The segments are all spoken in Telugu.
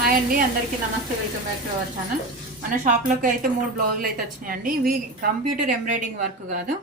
హాయ్ అండి, అందరికీ నమస్తే. Welcome back to our channel. మన షాప్లోకి అయితే 3 బ్లౌజులు అయితే వచ్చినాయండి. ఇవి కంప్యూటర్ ఎంబ్రాయిడింగ్ వర్క్ కాదు,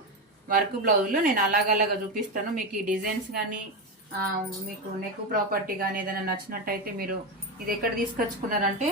వర్క్ బ్లౌజులు. నేను అలాగలాగా చూపిస్తాను. మీకు ఈ డిజైన్స్ కానీ మీకు నెక్ ప్రాపర్టీ కానీ ఏదైనా నచ్చినట్టయితే మీరు ఇది ఎక్కడ తీసుకొచ్చుకున్నారంటే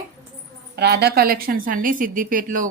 రాధా కలెక్షన్స్ అండి, సిద్దిపేటలో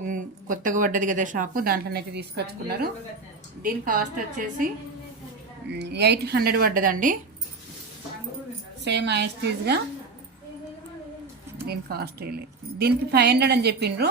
కొత్తగా పడ్డది కదా షాపు, దాంట్లోనైతే తీసుకొచ్చుకున్నారు. దీని కాస్ట్ వచ్చేసి 800 పడ్డదండి. సేమ్ యాస్టీజ్గా దీని కాస్ట్ దీనికి 500 అని చెప్పిండ్రు.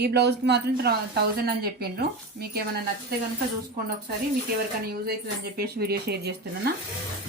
ఈ బ్లౌజ్కి మాత్రం 1000 అని చెప్పిండ్రు. మీకు ఏమైనా నచ్చితే కనుక చూసుకోండి ఒకసారి. మీకు ఎవరికైనా యూజ్ అవుతుంది అని చెప్పేసి వీడియో షేర్ చేస్తున్నాను.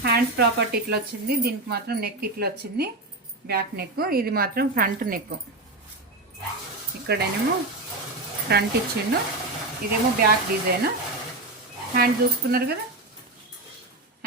హ్యాండ్స్ ప్రాపర్టీ ఇట్లా వచ్చింది. దీనికి మాత్రం నెక్ ఇట్లా వచ్చింది, బ్యాక్ నెక్. ఇది మాత్రం ఫ్రంట్ నెక్. ఇక్కడేమో ఫ్రంట్ ఇచ్చిండు, ఇదేమో బ్యాక్ డిజైన్. హ్యాండ్ చూసుకున్నారు కదా,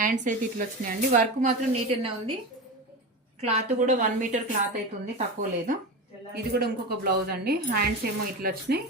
హ్యాండ్స్ అయితే ఇట్లా వచ్చినాయండి. వర్క్ మాత్రం నీట్గానే ఉంది. క్లాత్ కూడా 1 మీటర్ క్లాత్ అయితే ఉంది, తక్కువ లేదు. ఇది కూడా ఇంకొక బ్లౌజ్ అండి. హ్యాండ్స్ ఏమో ఇట్లా వచ్చినాయి,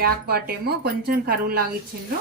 బ్యాక్ పార్ట్ ఏమో కొంచెం కరువు లాగా ఇచ్చిండ్రు,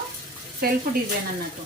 సెల్ఫ్ డిజైన్ అన్నట్టు.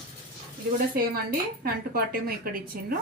ఇది కూడా సేమ్ అండి. ఫ్రంట్ పార్ట్ ఏమో ఇక్కడ ఇచ్చిండ్రు,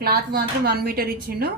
క్లాత్ మాత్రం 1 మీటర్ ఇచ్చిండు.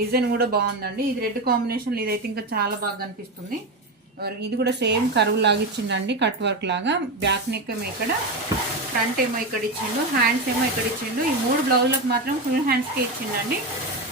డిజైన్ కూడా బాగుందండి. ఇది రెడ్ కాంబినేషన్, ఇదైతే ఇంకా చాలా బాగా కనిపిస్తుంది. ఇది కూడా సేమ్ కరువు లాగా ఇచ్చిండండి, కట్ వర్క్ లాగా. బ్యాక్ నెక్ ఏమో ఇక్కడ, ఫ్రంట్ ఏమో ఇక్కడ ఇచ్చిండు, హ్యాండ్స్ ఏమో ఇక్కడ ఇచ్చిండు. ఈ 3 బ్లౌజులకు మాత్రం ఫుల్ హ్యాండ్స్కి ఇచ్చిండండి.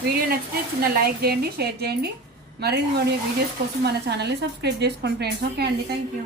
వీడియో నచ్చితే చిన్న లైక్ చేయండి, షేర్ చేయండి. మరిన్ని వీడియోస్ కోసం మన ఛానల్ని సబ్స్క్రైబ్ చేసుకోండి ఫ్రెండ్స్. ఓకే అండి, థ్యాంక్ యూ.